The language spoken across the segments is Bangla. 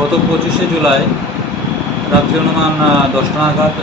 গত 25শে জুলাই রাত্রি অনুমান 10টা নাগাদ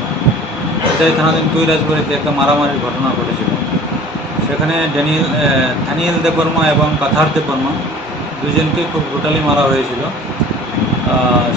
এটাই থানাধীন কৈলাসবাড়িতে একটা মারামারির ঘটনা ঘটেছিল। সেখানে থানিয়েল দেববর্মা এবং কাথার দেববর্মা দুজনকে খুব ব্রুটালি মারা হয়েছিল।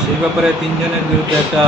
সেই ব্যাপারে 3 জনের বিরুদ্ধে একটা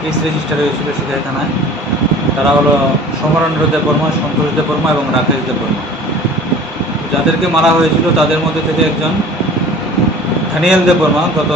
কেস রেজিস্টার হয়েছিল সিধাই থানায়। তারা হলো সমরেন্দ্র দেববর্মা, সন্তোষ দেববর্মা এবং রাকেশ দেববর্মা। যাদেরকে মারা হয়েছিল তাদের মধ্যে থেকে একজন থানিয়েল দেববর্মা গত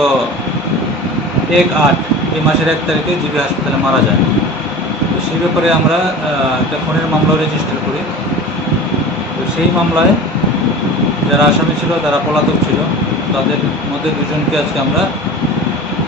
1/8 এই মাসের 1 তারিখে জিবি হাসপাতালে মারা যায়। তো সেই ব্যাপারে আমরা একটা খুনের মামলা রেজিস্টার করি। তো সেই মামলায় যারা আসামি ছিল তারা পলাতক ছিল। তাদের মধ্যে 2 জনকে আজকে আমরা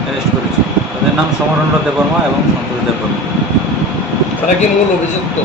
অ্যারেস্ট করেছি। তাদের নাম সমরেন্দ্র দেববর্মা এবং সন্তোষ দেববর্মা। তারা কি মূল অভিযুক্ত?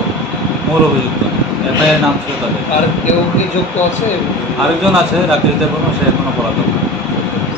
মূল অভিযুক্ত, এফআইআর নাম ছিল তাদের। আর কেউ কি যুক্ত আছে? আরেকজন আছে রাকেশ দেববর্মা, সে এখনো পলাতক।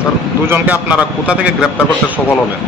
স্যার, 2 জনকে আপনারা কোথা থেকে গ্রেপ্তার করতে সফল হলেন?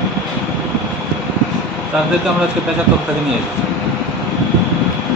তাদেরকে আমরা আজকে পেশাতক থেকে নিয়ে এসেছি।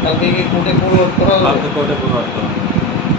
কালকে কি কোর্টে ফরওয়ার্ড করা হবে? কালকে কোর্টে ফরওয়ার্ড করা হবে।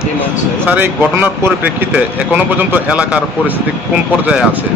এই মানছে। স্যার, এই ঘটনার পরিপ্রেক্ষিতে এখনো পর্যন্ত এলাকার পরিস্থিতি কোন পর্যায়ে আছে?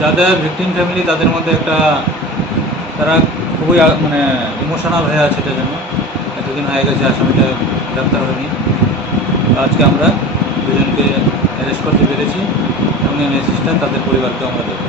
যাদের ভিকটিম ফ্যামিলি তাদের মধ্যে তারা খুবই ইমোশনাল হয়ে আছে। এটার জন্য এতদিন হয়ে গেছে আসামিটা গ্রেপ্তার হয়নি। আজকে আমরা 2 জনকে অ্যারেস্ট করতে পেরেছি এবং অ্যাসিস্ট্যান্ট তাদের পরিবারকে আমরা দেবো।